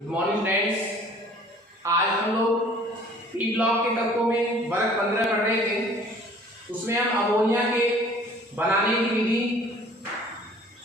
Good morning friends. आज हम लोग पी ब्लॉक के तत्वों में वर्ग 15 पढ़ रहे थे। उसमें हम अमोनिया के बनाने की विधि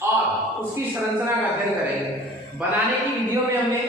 और उसकी संरचना का अध्ययन करेंगे। बनाने की विधियों में हमने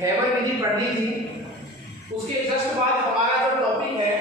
हेबर विधि पढ़ ली थी। उसके जस्ट बाद हमारा जो टॉपिक है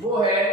वो है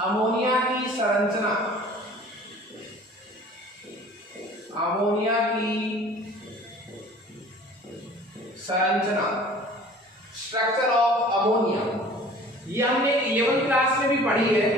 अमोनिया की संरचना। अमोनिया की संरचना, स्ट्रक्चर ऑफ अमोनिया, ये हमने 11th क्लास में भी पढ़ी है।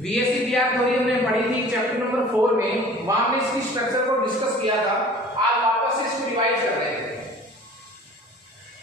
बीएससी पीआर थ्योरी हमने पढ़ी थी चैप्टर नंबर 4 में। वहां हमने इसकी स्ट्रक्चर को डिस्कस किया था। आज वापस से इसको रिवाइज कर रहे थे।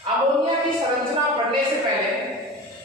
अमोनिया की संरचना पढ़ने से पहले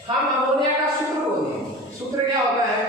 हम अमोनिया का सूत्र बोलेंगे। सूत्र क्या होता है?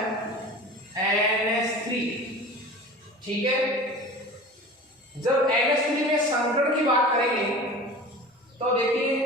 NH3। ठीक है। जब NH3 में संकरण की बात करेंगे तो देखिए,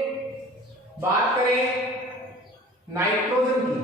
बात करें नाइट्रोजन की,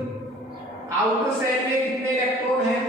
आउटर शेल में कितने इलेक्ट्रॉन हैं?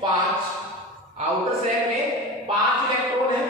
5। आउटर शेल में 5 इलेक्ट्रॉन हैं।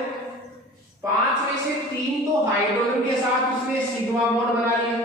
5 में से 3 तो हाइड्रोजन के साथ उसने सिग्मा बॉन्ड बना लिया।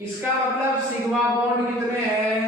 इसका मतलब सिग्मा बॉन्ड कितने हैं?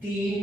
3।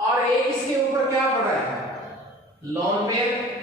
और एक इसके ऊपर क्या पड़ा है? Lone pair.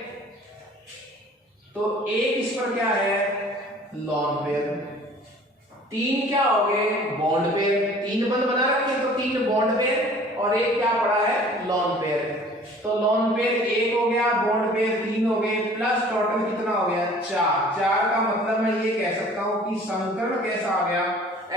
तो एक इस पर क्या है? Lone pair. 3 क्या हो गए? Bond pair. 3 बंद बना रखे तो 3 बॉन्ड पेयर और एक क्या पड़ा है? Lone pair. तो लोन पेयर 1 हो गया, बॉन्ड पेयर 3 हो गए, प्लस टोटल कितना हो गया? 4। 4 का मतलब मैं ये कह सकता हूं कि संकरण कैसा आ गया?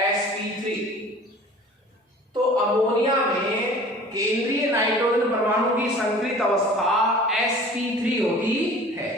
sp3। तो अमोनिया में केंद्रीय नाइट्रोजन परमाणु की संकरित अवस्था sp3 होती है।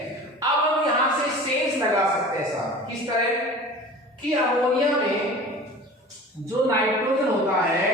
अब हम यहां से सेंस लगा सकते हैं साहब, किस तरह कि अमोनिया में जो नाइट्रोजन होता है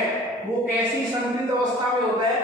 वो कैसी संकरित अवस्था में होता है?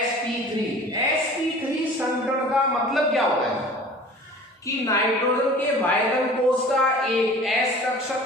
sp3। sp3 संकरण का मतलब क्या होता है? कि नाइट्रोजन के बाह्य कोश का एक s कक्षक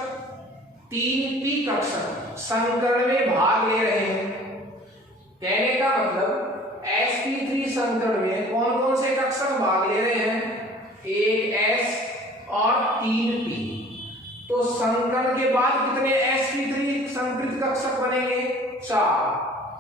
3 p कक्षक संकरण में भाग ले रहे हैं। कहने का मतलब sp3 संकरण में कौन कौन से कक्षक भाग ले रहे हैं? एक S और 3 P। तो संकरण के बाद कितने sp3 संकरित कक्षक बनेंगे? 4।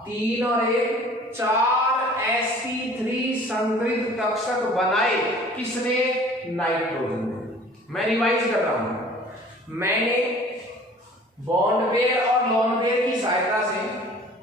3 और 1 4 sp3 संकरित कक्षक बनाए। किसने? नाइट्रोजन। मैं रिवाइज कर रहा हूं। मैंने बॉन्ड पेयर और लोन पेयर की सहायता से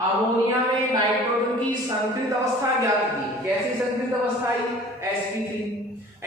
अमोनिया में नाइट्रोजन की संकरित अवस्था ज्ञात की। कैसी संकरित अवस्था आई? sp3।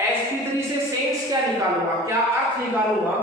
sp3 से सेंस क्या निकालूंगा? क्या अर्थ निकालूंगा?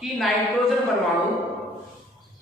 कि नाइट्रोजन परमाणु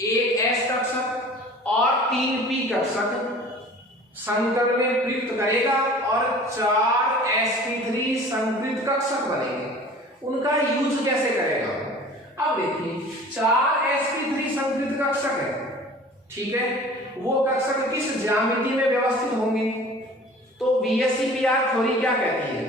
एक s कक्षक और 3 p कक्षक संकरण में प्रयुक्त करेगा और 4 sp3 संकरित कक्षक बनेंगे। उनका यूज कैसे करेगा? अब देखिए, 4 sp3 संकरित कक्षक है, ठीक है। वो कक्षक किस ज्यामिति में व्यवस्थित होंगे? तो बीएससी पीआर थ्योरी क्या कहती है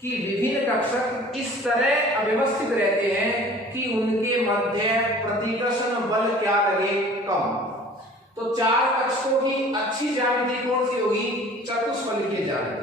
कि विभिन्न कक्षक इस तरह अव्यवस्थित रहते हैं कि उनके मध्य प्रतिकर्षण बल क्या लगे? कम। तो 4 कक्षकों की अच्छी ज्यामिति कौन सी होगी? चतुष्फलकीय ज्यामिति।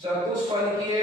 चतुष्फलकीय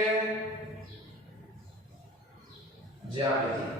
ज्यामिति,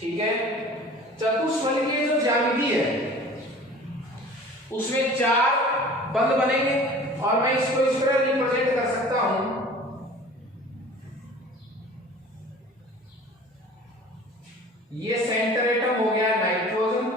ठीक है। चतुष्फलकीय जो ज्यामिति है उसमें 4 बंद बनेंगे और मैं इसको इस तरह रिप्रेजेंट कर सकता हूं। ये सेंटर एटम हो गया नाइट्रोजन।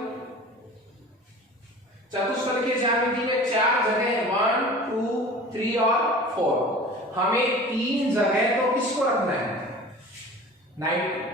चतुष्फलकीय ज्यामिति में 4 जगह 1 2 3 और 4। हमें 3 जगह तो किसको रखना है?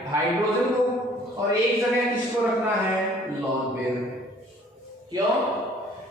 हाइड्रोजन को, और एक जगह किसको रखना है? Lone pair. क्यों?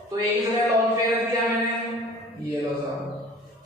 तो एक जगह लोन पेयर रख दिया मैंने, ये लो साहब।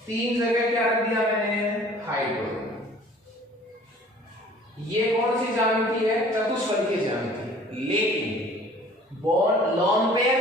3 जगह क्या रख दिया मैंने? हाइड्रोजन। ये कौन सी ज्यामिति है? चतुष्फलकीय ज्यामिति। लेकिन बॉन्ड लोन पेयर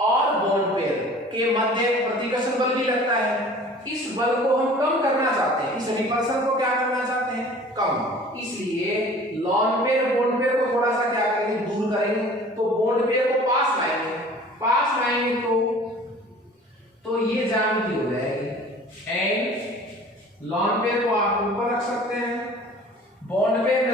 और बॉन्ड पेयर के मध्य प्रतिकर्षण बल भी लगता है। इस बल को हम कम करना चाहते हैं। इस रिपल्सन को क्या करना चाहते हैं? कम। इसलिए लोन पेयर बॉन्ड पेयर को थोड़ा सा क्या करेंगे? दूर करेंगे। तो बॉन्ड पेयर को पास लाएंगे। पास लाएंगे तो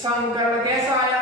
संकरण कैसा आया,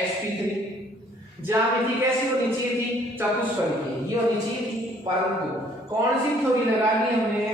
sp3। ज्यामिति कैसी होनी चाहिए थी, चतुष्फलकीय, ये होनी चाहिए थी, परंतु कौन सी थ्योरी लगा ली हमने,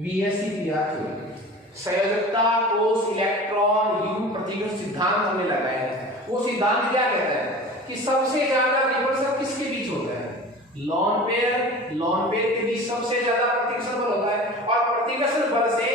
VSEPR थ्योरी, संयोजकता कोष इलेक्ट्रॉन यू प्रतिकर्ष सिद्धांत हमने लगाया है। वो सिद्धांत क्या कहता है कि सबसे ज्यादा रिपल्सन किसके बीच होता है, लॉन पेयर के बीच सबसे ज्यादा प्रतिकर्षण बल होता है, और प्रतिकर्षण बल से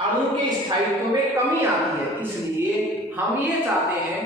अणु के स्थायित्व में कमी आती है। इसलिए हम ये चाहते हैं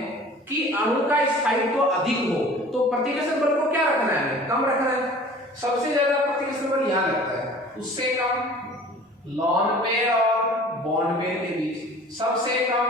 कि अणु का स्थायित्व अधिक हो, तो प्रतिकर्षण बल को क्या रखना है, कम रखना है। सबसे ज्यादा प्रतिकर्षण बल यहाँ लगता है, उससे कम लॉन पेयर और बॉन्ड पेयर के बीच, सबसे कम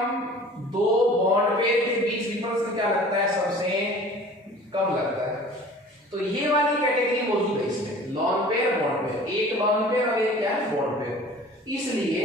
दो बॉन्ड पेयर के बीच रिपल्सन क्या लगता है, सबसे कम लगता है। तो ये वाली कैटेगरी मौजूद है इसमें, लॉन पेयर बॉन्ड पेयर, एक लॉन पेयर और एक क्या है बॉन्ड पेयर। इसलिए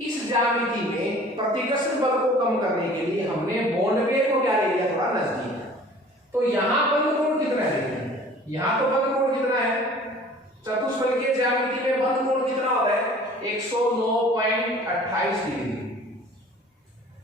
इस ज्यामिति में प्रतिकर्षण बल को कम करने के लिए हमने बॉन्ड पेयर को क्या ले लिया, थोड़ा नजदीक। तो यहाँ बंद कोण कितना है, यहाँ तो बंद कोण कितना है, चतुष्फलकीय ज्यामिति में बंद कोण कितना होता है, 109.28 डिग्री,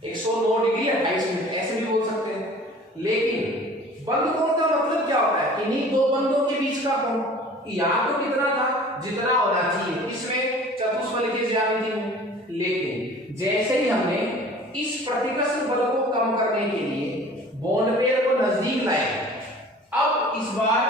109 डिग्री 28 मिनट, ऐसे भी बोल सकते हैं। लेकिन बंद कोण का मतलब क्या होता है, इन्हीं दो बंदों के बीच का कोण। यहाँ तो कितना था, जितना होना चाहिए इसमें चतुष्फलकीय ज्यामिति में। लेकिन जैसे ही हमने इस प्रतिकर्षण बल को कम करने के लिए बॉन्ड पेयर को नजदीक लाए, अब इस बार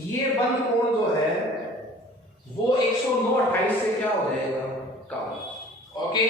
ये बंद कोण जो है वो 109.28 से क्या हो जाएगा, कम। ओके,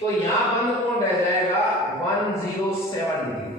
तो यहां बंद कोण रह जाएगा 107 डिग्री।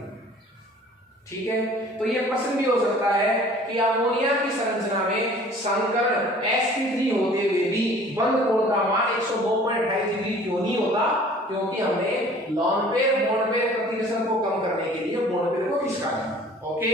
ठीक है, तो ये प्रश्न भी हो सकता है कि अमोनिया की संरचना में संकरण sp3 होते हुए भी बंद कोण का मान 109.28 डिग्री क्यों नहीं होता, क्योंकि हमने लॉन पेयर बॉन्ड पेयर प्रतिकर्षण को कम करने के लिए बॉन्ड पेयर को खिसकाना। ओके,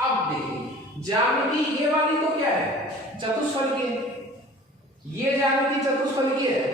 अब देखिए ज्यामिति ये वाली तो क्या है, चतुष्फलकीय, ये ज्यामिति चतुष्फलकीय है,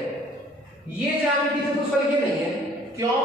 ये ज्यामिति चतुष्फलकीय नहीं है। क्यों,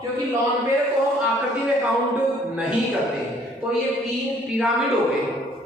क्योंकि लॉन पेयर को हम आकृति में काउंट नहीं करते, तो ये तीन पिरामिड हो गए।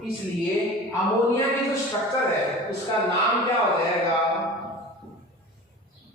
इसलिए अमोनिया की जो स्ट्रक्चर है उसका नाम क्या हो जाएगा,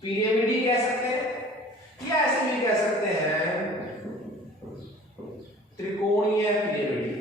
पिरामिडी कह सकते हैं, या ऐसे भी कह सकते हैं त्रिकोणीय पिरामिडी।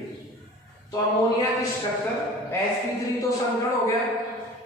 तो अमोनिया की स्ट्रक्चर sp3 तो संकरण हो गया,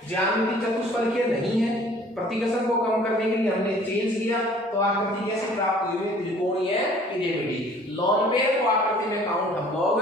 ज्यामिति चतुष्फलकीय नहीं है, प्रतिकर्षण को कम करने के लिए हमने चेंज किया, तो आकृति कैसे प्राप्त हुई है, त्रिकोणीय पिरामिडी। लॉन पेयर को आकृति में काउंट हम लोग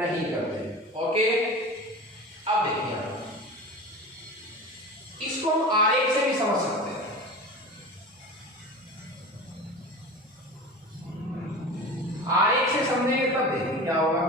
नहीं करते। ओके, अब देखिए इसको हम आरेख से भी समझ सकते हैं। आरेख से समझेंगे तब देखिए क्या होगा।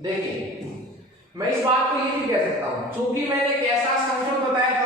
देखिए मैं इस बात को ये भी कह सकता हूं, चूंकि मैंने कैसा संकरण बताया था,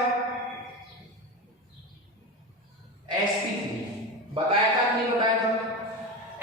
sp3 बताया था नहीं बताया था,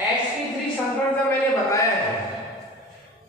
sp3 संकरण जब मैंने बताया है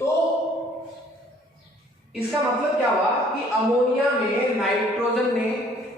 तो इसका मतलब क्या हुआ कि अमोनिया में नाइट्रोजन ने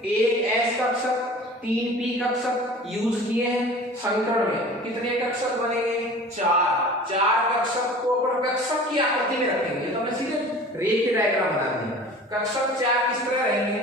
एक s कक्षक 3 p कक्षक यूज किए हैं। संकरण में कितने कक्षक बनेंगे, 4 कक्षक को अपन कक्षक की आकृति में रखेंगे। तो हमने सीधे रेखीय डायग्राम बना दिया। कक्षक 4 किस तरह रहेंगे,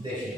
देखिए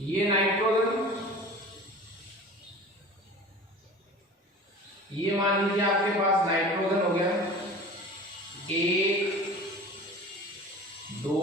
ये नाइट्रोजन, ये मान लीजिए आपके पास नाइट्रोजन हो गया 1 2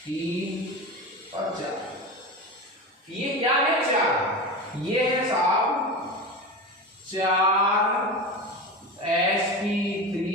3 और 4। ये क्या है, 4, ये है साहब 4 sp3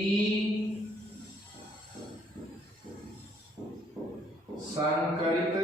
संकरित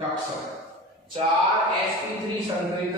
कक्षक, 4 sp3 संकरित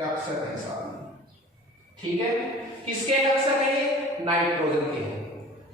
कक्षक है साहब। ठीक है, किसके कक्षक है, ये नाइट्रोजन के हैं।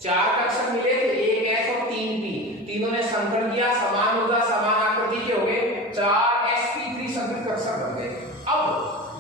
4 कक्षक मिले थे, एक s और 3 p, तीनों ने संकरण किया, समान ऊर्जा समान आकृति के हो गए, 4 sp3 संकरित कक्षक बन गए। अब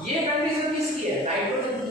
ये कंडीशन किसकी है, नाइट्रोजन की।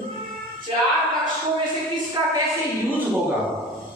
4 कक्षकों में से किसका कैसे यूज होगा,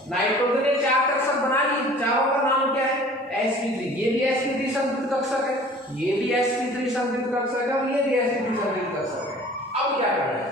नाइट्रोजन ने 4 कक्षक बना लिए, चारों का नाम क्या है, sp3। ये भी sp3 संकरित कक्षक है, ये भी sp3 संकरित कक्षक है, और ये भी sp3 संकरित कक्षक है। अब क्या करना है,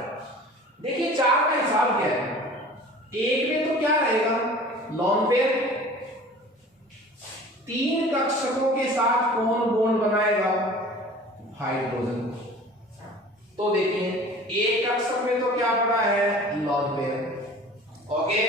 देखिए 4 का हिसाब क्या है, लॉन पेयर। 3 कक्षकों के साथ कौन बॉन्ड बनाएगा? हाइड्रोजन। तो देखिए एक कक्षक में तो क्या पड़ा है? Lone pair. ओके,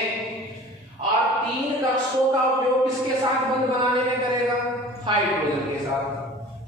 और 3 कक्षकों का उपयोग किसके साथ बंध बनाने में करेगा? हाइड्रोजन के साथ।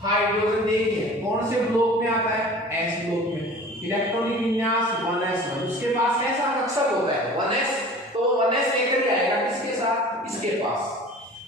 हाइड्रोजन देखिए कौन से ब्लॉक में आता है? एस ब्लॉक में। इलेक्ट्रॉनिक विन्यास 1s1। उसके पास कैसा कक्षक होता है? 1s। तो 1s लेकर के आएगा किसके साथ? इसके पास।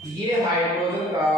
ये हाइड्रोजन का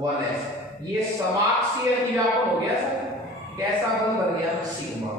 1s, ये समाक्षीय अतिव्यापन हो गया सर। कैसा बंध बन गया? सिग्मा।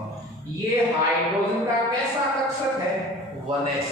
ये हाइड्रोजन का कैसा कक्षक है? 1s।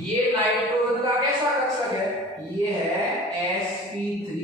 ये नाइट्रोजन का कैसा कक्षक है? ये है sp3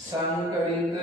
संकरित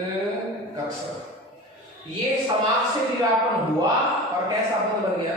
कक्षक। ये समाक्षीय अतिव्यापन हुआ और कैसा बंध बन गया?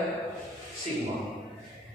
सिग्मा।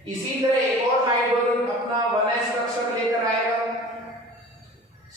इसी तरह एक और हाइड्रोजन अपना 1s कक्षक लेकर आएगा,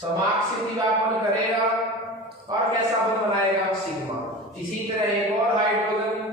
समाक्षीय अतिव्यापन करेगा और कैसा बंध बनाएगा? सिग्मा। इसी तरह एक और हाइड्रोजन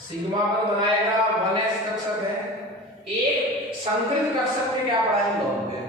सिग्मा बंध बनाएगा, 1s कक्षक है। एक संकरित कक्षक में क्या पड़ा है? Lone pair.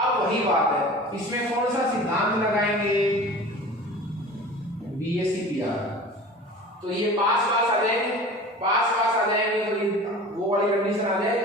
अब वही बात है, इसमें कौन सा सिद्धांत लगाएंगे? BACPR। तो ये पास पास आ जाएंगे, पास पास आ जाएंगे तो ये वो वाली कंडीशन आ जाए।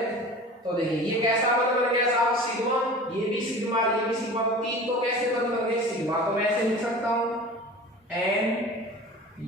तो देखिए ये कैसा बंध बन गया साहब? सिग्मा। ये भी सिग्मा, ये भी सिग्मा। तो 3 तो कैसे बंध बन गए? सिग्मा। तो मैं ऐसे लिख सकता हूं एन,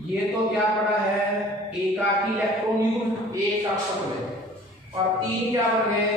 ये तो क्या पड़ा है? एकाकी इलेक्ट्रॉन युग्म एक कक्षक में, और 3 क्या बन गए?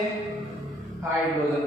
हाइड्रोजन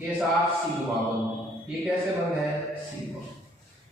के साथ सिग्मा बंध। ये कैसे बंध है? सिग्मा।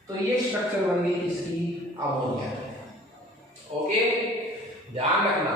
तो ये स्ट्रक्चर बन गई इसकी अमोनिया। ओके, ध्यान रखना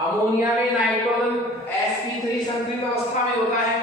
अमोनिया में नाइट्रोजन sp3 संकरित अवस्था में होता है।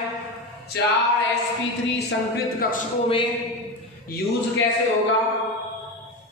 4 sp3 संकरित कक्षकों में यूज कैसे होगा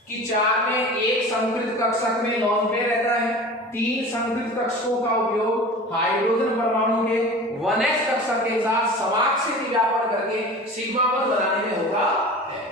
कि 4 में एक संकरित कक्षक में लॉन पेयर रहता है, 3 संकरित कक्षकों का उपयोग हाइड्रोजन परमाणु के 1s कक्षक के साथ समाक्षीय अतिव्यापन करके सिग्मा बंध बनाने में होता है।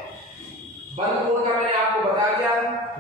बंध कोण का मैंने आपको बता दिया,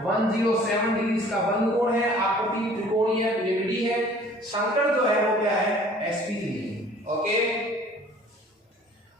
107 डिग्री इसका बंध कोण है, आकृति त्रिकोणीय पिरामिडी है। संकर जो है वो क्या है? sp3। ओके,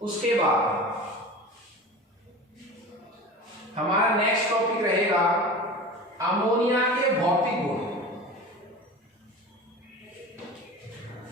उसके बाद हमारा नेक्स्ट टॉपिक रहेगा अमोनिया के भौतिक गुण।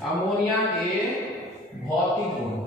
अमोनिया के भौतिक गुण।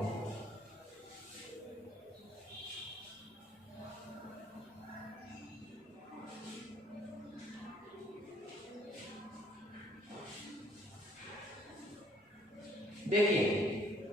देखिए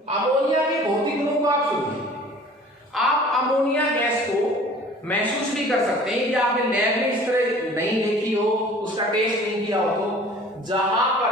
अमोनिया के भौतिक गुणों को आप सुनिए। आप अमोनिया गैस को महसूस भी कर सकते हैं कि आपने लैब में इस तरह नहीं देखी हो, उसका टेस्ट नहीं किया हो। तो जहां पर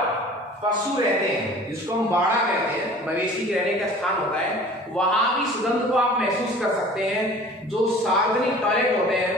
पशु रहते हैं, जिसको हम बाड़ा कहते हैं, मवेशी के रहने का स्थान होता है, वहां भी सुगंध को आप महसूस कर सकते हैं। जो सार्वजनिक टॉयलेट होते हैं,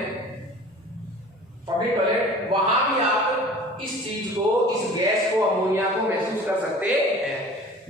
पब्लिक टॉयलेट, वहां भी आप इस चीज को, इस गैस को, अमोनिया को महसूस कर सकते हैं।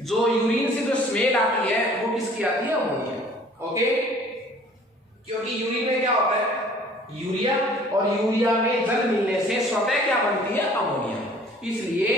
जो यूरिन से जो स्मेल आती है वो किसकी आती है? अमोनिया। ओके, क्योंकि यूरिन में क्या होता है? यूरिया, और यूरिया में जल मिलने से स्वतः क्या बनती है? अमोनिया। इसलिए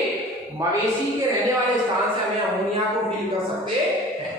मवेशी के रहने वाले स्थान से हमें अमोनिया को फील कर सकते हैं।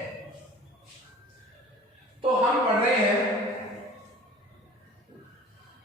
तो हम पढ़ रहे हैं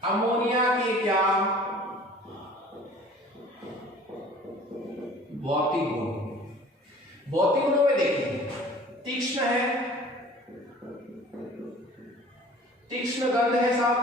अमोनिया के क्या भौतिक गुण। भौतिक गुणों में देखिए, तीक्ष्ण है, तीक्ष्ण गंध है साहब,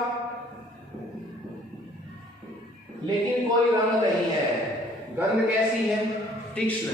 लेकिन कोई रंग नहीं है। गंध कैसी है? तीक्ष्ण,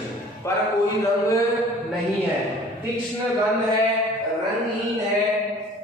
पर कोई रंग नहीं है। तीक्ष्ण गंध है, रंगहीन है,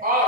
और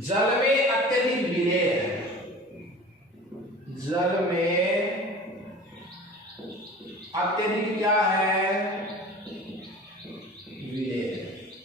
जल में अत्यधिक विलेय है। जल में अत्यधिक क्या है? विलेय।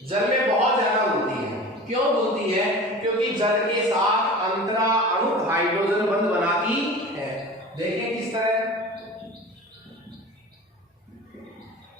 जल में बहुत ज्यादा घुलती है। क्यों घुलती है? क्योंकि जल के साथ अंतरा अणु हाइड्रोजन बंध बनाती है। देखें किस तरह,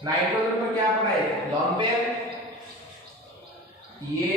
नाइट्रोजन पर क्या पड़ा है? Lone pair. ये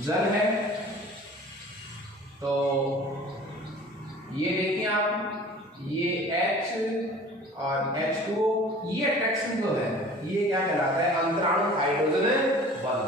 जल है, तो ये देखिए आप ये H और H2O, ये अट्रैक्शन जो है ये क्या कहलाता है, अंतराणु हाइड्रोजन बंध।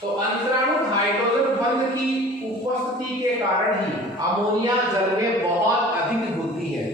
तो अंतराणु हाइड्रोजन बंध की उपस्थिति के कारण ही अमोनिया जल में बहुत अधिक घुलती है।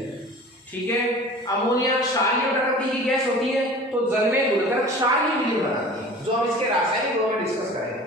ठीक है, अमोनिया क्षारीय प्रकृति की गैस होती है, तो जल में घुलकर क्षारीय विलयन बनाती है, जो हम इसके रासायनिक गुणों में डिस्कस करेंगे।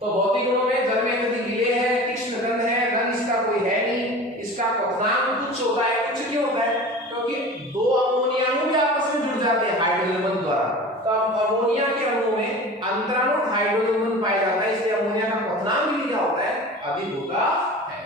तो भौतिक गुणों में जल में यदि गिले है, तीक्ष्ण गंध है, रंग इसका कोई है नहीं, इसका क्वथनांक कुछ होता है, कुछ क्यों होता है, क्योंकि दो अमोनिया अणु भी आपस में जुड़ जाते हैं हाइड्रोजन बंध द्वारा। तो अमोनिया के अणु में अंतराणु हाइड्रोजन बंध पाया जाता है, इसलिए अमोनिया का क्वथनांक भी क्या होता है, अधिक होता है।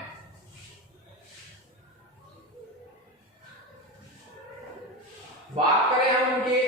बात करें हम उनके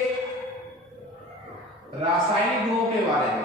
रासायनिक गुणों के बारे में,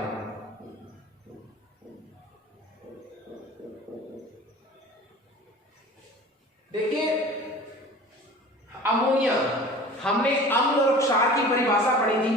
देखिए अमोनिया, हमने अम्ल और क्षार की परिभाषा पढ़ी थी,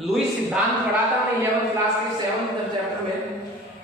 लुईस सिद्धांत पढ़ा था हमने 11th क्लास के 7th चैप्टर में।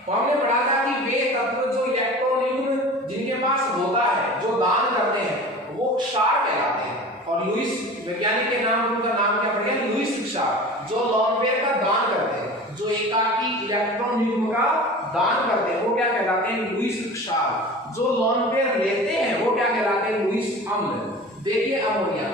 तो हमने पढ़ा था कि वे तत्व जो इलेक्ट्रॉन युग्म जिनके पास होता है, जो दान करते हैं, वो क्षार कहलाते हैं। और लुईस वैज्ञानिक के नाम, उनका नाम क्या पड़ेगा, लुईस क्षार। जो लोन पेयर का दान करते हैं, जो एकाकी इलेक्ट्रॉन युग्म का दान करते हैं, वो क्या कहलाते हैं, लुईस क्षार। जो लोन पेयर लेते हैं वो क्या कहलाते हैं, लुईस अम्ल। देखिए अमोनिया,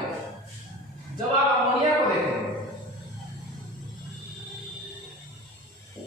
जब आप अमोनिया को देखें,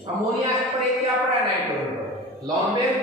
अमोनिया पर एक क्या पड़ा है, नाइट्रोजन पर लोन पेयर।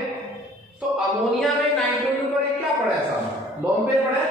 तो अमोनिया में नाइट्रोजन पर एक क्या पड़ा है, साहब लोन पेयर पड़ा है।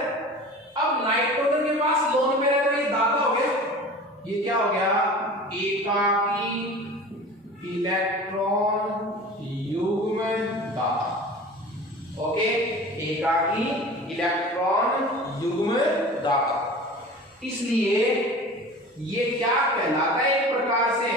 अब नाइट्रोजन के पास लोन पेयर है, तो ये दाता हो गया, ये क्या हो गया, एकाकी इलेक्ट्रॉन युग्म दाता। ओके, एकाकी इलेक्ट्रॉन युग्म दाता। इसलिए ये क्या कहलाता है, एक प्रकार से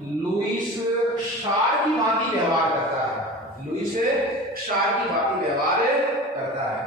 लुईस क्षार की भांति व्यवहार करता है, लुईस क्षार की भांति व्यवहार करता है।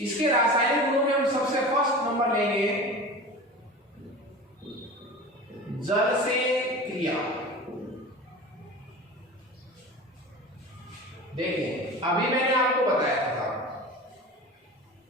इसके रासायनिक गुणों में हम सबसे फर्स्ट नंबर लेंगे जल से क्रिया। देखिए अभी मैंने आपको बताया था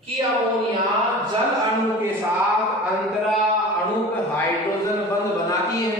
कि अमोनिया जल अणु के साथ अंतरा अणु हाइड्रोजन बंध बनाती है,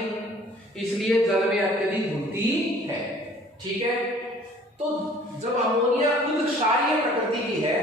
इसलिए जल में अत्यधिक घुलती है। ठीक है, तो जब अमोनिया खुद क्षारीय प्रकृति की है,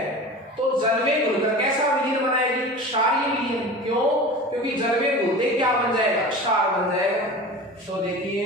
तो जल में घुलकर कैसा विलयन बनाएगी, क्षारीय विलयन। क्यों, क्योंकि जल में घुलते क्या बन जाएगा, क्षार बन जाएगा। तो देखिए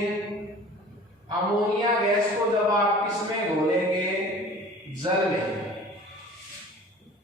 अमोनिया गैस को जब आप किसमें घोलेंगे, जल में,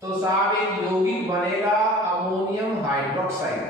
तो साहब एक यौगिक बनेगा अमोनियम हाइड्रोक्साइड।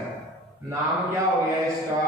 नाम क्या हो गया इसका,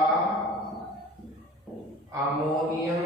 अमोनियम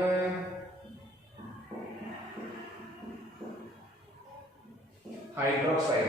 हाइड्रोक्साइड,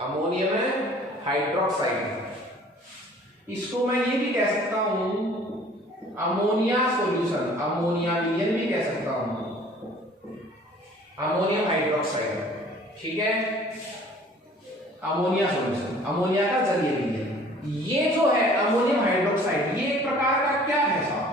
अमोनियम हाइड्रोक्साइड। इसको मैं ये भी कह सकता हूं अमोनिया सॉल्यूशन, अमोनिया विलयन भी कह सकता हूं, अमोनियम हाइड्रोक्साइड। ठीक है, अमोनिया सॉल्यूशन, अमोनिया का जलीय विलयन। ये जो है अमोनियम हाइड्रोक्साइड, ये एक प्रकार का क्या है साहब,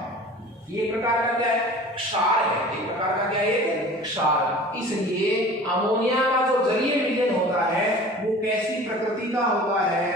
ये एक प्रकार का क्या है, क्षार है, एक प्रकार का क्या है, क्षार। इसलिए अमोनिया का जो जलीय विलयन होता है वो कैसी प्रकृति का होता है,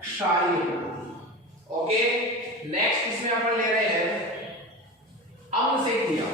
क्षारीय प्रकृति। ओके, नेक्स्ट इसमें अपन ले रहे हैं अम्ल से क्रिया।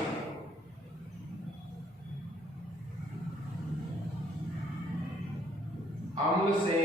अम्ल से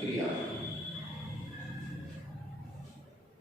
क्रिया,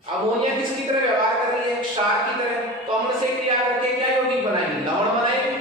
अमोनिया किसकी तरह व्यवहार कर रही है, क्षार की तरह। तो अम्ल से क्रिया करके क्या यौगिक बनाएंगे, लवण बनाएंगे।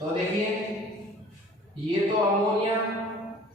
तो देखिए ये तो अमोनिया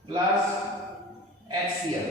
प्लस HCl,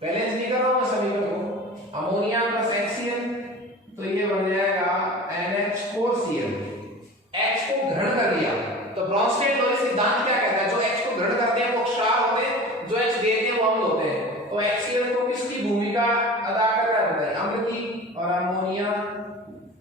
बैलेंस नहीं कर रहा हूं मैं सभी को, अमोनिया प्लस HCl, तो ये बन जाएगा NH4Cl। H को ग्रहण कर लिया, तो ब्रॉन्स्टेड-लोरे सिद्धांत क्या कहता है, जो H को ग्रहण करते हैं वो क्षार होते हैं, जो H देते हैं वो अम्ल होते हैं। तो HCl तो किसकी भूमिका अदा कर रहा होता है, अम्ल की, और अमोनिया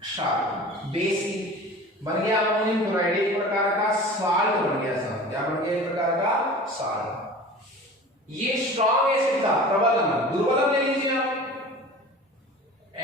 क्षार, बेसिक बन गया अमोनियम क्लोराइड, एक प्रकार का साल्ट बन गया साहब, क्या बन गया, एक प्रकार का साल्ट। ये स्ट्रॉन्ग एसिड था, प्रबल अम्ल। दुर्बल अम्ल ले लीजिए आप,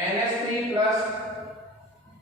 NH3 प्लस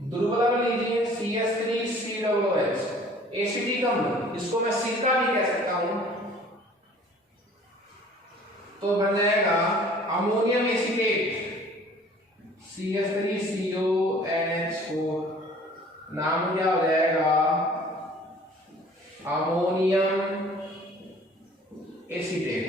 दुर्बल अम्ल लीजिए CH3COOH, एसिटिक अम्ल, इसको मैं सिरका भी कह सकता हूं, तो बन जाएगा अमोनियम एसीटेट CH3CONH4, नाम क्या हो जाएगा अमोनियम एसीटेट।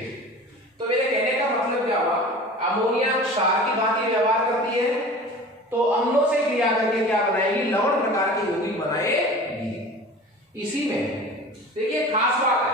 तो मेरे कहने का मतलब क्या हुआ, अमोनिया क्षार की भांति व्यवहार करती है, तो अम्लों से क्रिया करके क्या बनाएगी, लवण प्रकार की यौगिक बनाएगी। इसी में देखिए खास बात है,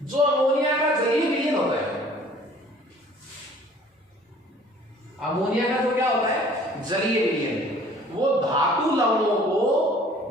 जो अमोनिया का जलीय विलयन होता है, अमोनिया का जो क्या होता है जलीय विलयन, वो धातु लवणों को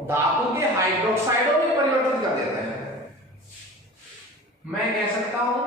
धातु के हाइड्रोक्साइडों में परिवर्तित कर देता है। मैं कह सकता हूं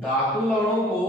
धातु लवणों को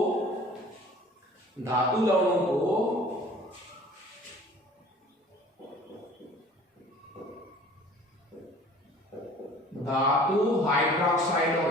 धातु हाइड्रोक्साइडों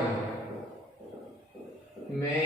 में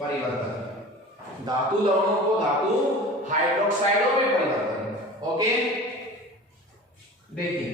परिवर्तन, धातु लवणों को धातु हाइड्रोक्साइडों में परिवर्तन। ओके, देखिए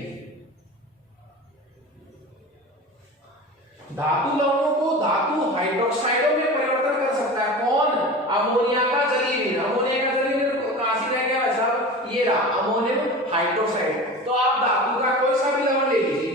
धातु लवणों को धातु हाइड्रोक्साइडों में परिवर्तन कर सकता है कौन, अमोनिया का जलीय विलयन। अमोनिया का जलीय विलयन कहां से रह गया भाई साहब, ये रहा अमोनियम हाइड्रोक्साइड। तो आप धातु का कोई सा भी लवण ले लीजिए,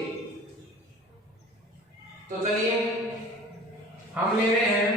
तो चलिए हम ले रहे हैं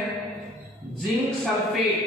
जिंक सल्फेट,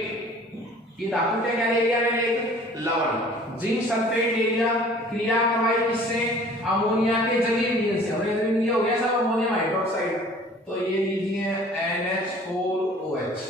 ये धातु क्या क्या ले लिया मैंने, एक लवण जिंक सल्फेट ले लिया, क्रिया करवाई किससे, अमोनिया के जलीय विलयन से, हमने जलीय विलयन हो गया सब अमोनियम हाइड्रोक्साइड, तो ये लीजिए NH4OH,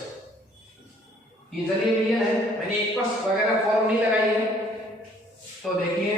ये जलीय विलयन है, मैंने एक पस वगैरह फॉर्म नहीं लगाई है, तो देखिए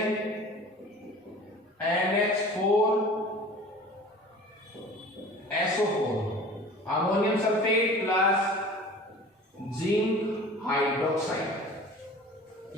NH4SO4 ammonium sulphate plus zinc hydroxide.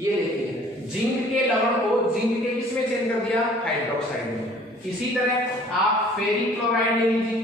ये देखिए जिंक के लवण को जिंक के किस में चेंज कर दिया, हाइड्रोक्साइड में। इसी तरह आप फेरिक क्लोराइड ले लीजिए,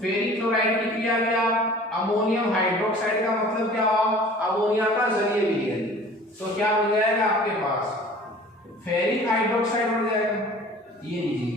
फेरिक क्लोराइड की क्रिया में आप अमोनियम हाइड्रोक्साइड का मतलब क्या हुआ, अमोनिया का जलीय विलयन, तो क्या हो जाएगा आपके पास फेरिक हाइड्रोक्साइड हो जाएगा, ये लीजिए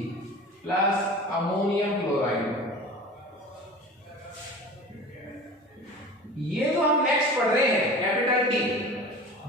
प्लस अमोनियम क्लोराइड। ये तो हम नेक्स्ट पढ़ रहे हैं कैपिटल T,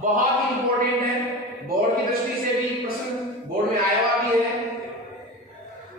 बहुत ही इंपॉर्टेंट है, बोर्ड की दृष्टि से भी प्रश्न बोर्ड में आया हुआ भी है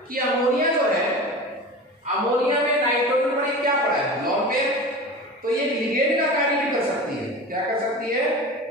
कि अमोनिया जो है, अमोनिया में नाइट्रोजन पर क्या पड़ा है, लोन पेयर, तो ये लिगेंड का कार्य भी कर सकती है, क्या कर सकती है,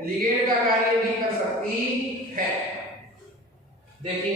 लिगेंड का कार्य भी कर सकती है। देखिए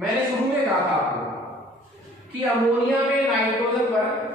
मैंने शुरू में कहा था आपको कि अमोनिया में नाइट्रोजन पर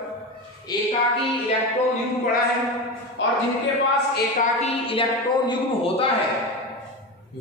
एकाकी इलेक्ट्रॉन युग्म पड़ा है, और जिनके पास एकाकी इलेक्ट्रॉन युग्म होता है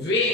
वे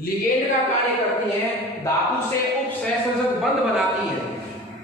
लिगेंड का कार्य करती हैं, धातु से उपसहसंयोजक बंध बनाती है।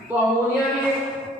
तो अमोनिया भी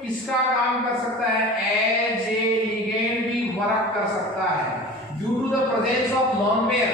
किसका काम कर सकता है, एज ए लिगेंड भी वर्क कर सकता है due to the presence of lone pair,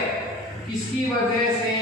किसकी वजह से,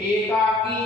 एकाकी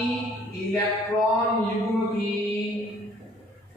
इलेक्ट्रॉन युग्म की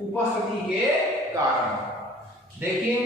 उपस्थिति के कारण। देखिए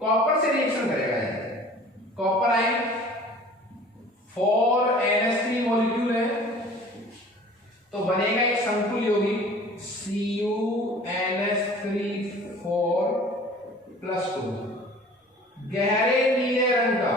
कॉपर से रिएक्शन करेगा, ये कॉपर आयन 4NH3 मॉलिक्यूल है, तो बनेगा एक संकुल यौगिक CuNH3 4+2, गहरे नीले रंग का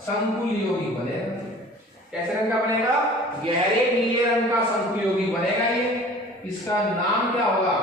संकुल यौगिक बनेगा। कैसे रंग का बनेगा, गहरे नीले रंग का संकुल यौगिक बनेगा। ये इसका नाम क्या होगा,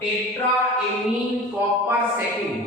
tetraammine copper second,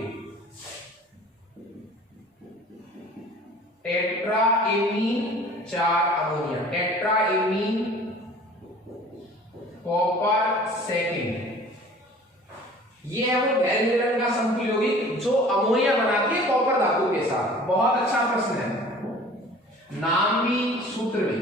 tetraammine 4 ammonia, tetraammine copper second, ये है वो गहरे रंग का संकुल यौगिक जो अमोनिया बनाती है कॉपर धातु के साथ। बहुत अच्छा प्रश्न है, नाम भी सूत्र भी।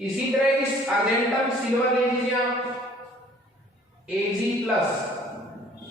इसी तरह इस अर्जेंटम सिल्वर ले लीजिए आप, Ag+,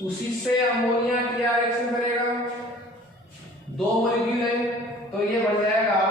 उसी से अमोनिया क्या रिएक्शन करेगा, 2 मॉलिक्यूल है, तो ये बन जाएगा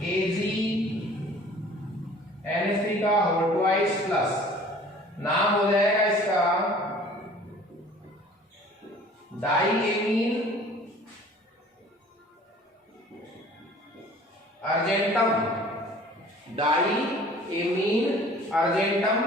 AgNH3 का होल ट्वाइस प्लस, नाम हो जाएगा इसका diammine argentum, diammine argentum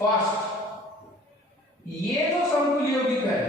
first. ये जो समतुल्य यौगिक है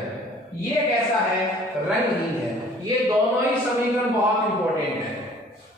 ये कैसा है, रंगहीन है। ये दोनों ही समीकरण बहुत इंपॉर्टेंट है।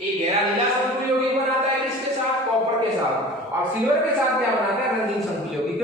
एक गहरा नीला समतुल्य यौगिक बनाता है किसके साथ, कॉपर के साथ, और सिल्वर के साथ क्या बनाता है, रंगीन समतुल्य यौगिक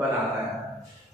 बनाता है।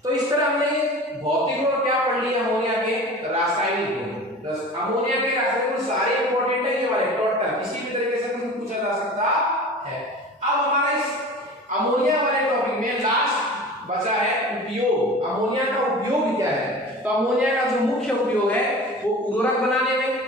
तो इस तरह हमने भौतिक गुण क्या पढ़ लिया अमोनिया के, रासायनिक गुण। अमोनिया के रासायनिक गुण सारे इंपॉर्टेंट है, ये वाले टोटल किसी भी तरीके से कुछ पूछा जा सकता है। अब हमारा इस अमोनिया वाले टॉपिक में लास्ट बचा है उपयोग। अमोनिया का उपयोग क्या है, तो अमोनिया का जो मुख्य उपयोग है वो उर्वरक बनाने में,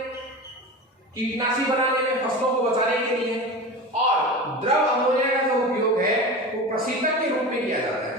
कीटनाशी बनाने में, फसलों को बचाने के लिए, और द्रव अमोनिया का जो उपयोग है वो प्रशीतक के रूप में किया जाता है।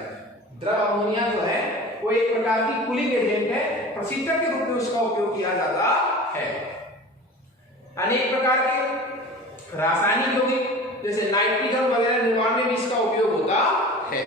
द्रव अमोनिया जो है वो एक प्रकार की कूलिंग एजेंट है, प्रशीतक के रूप में उसका उपयोग किया जाता है। अनेक प्रकार के रासायनिक यौगिक जैसे नाइट्रोजन वगैरह निर्माण में भी इसका उपयोग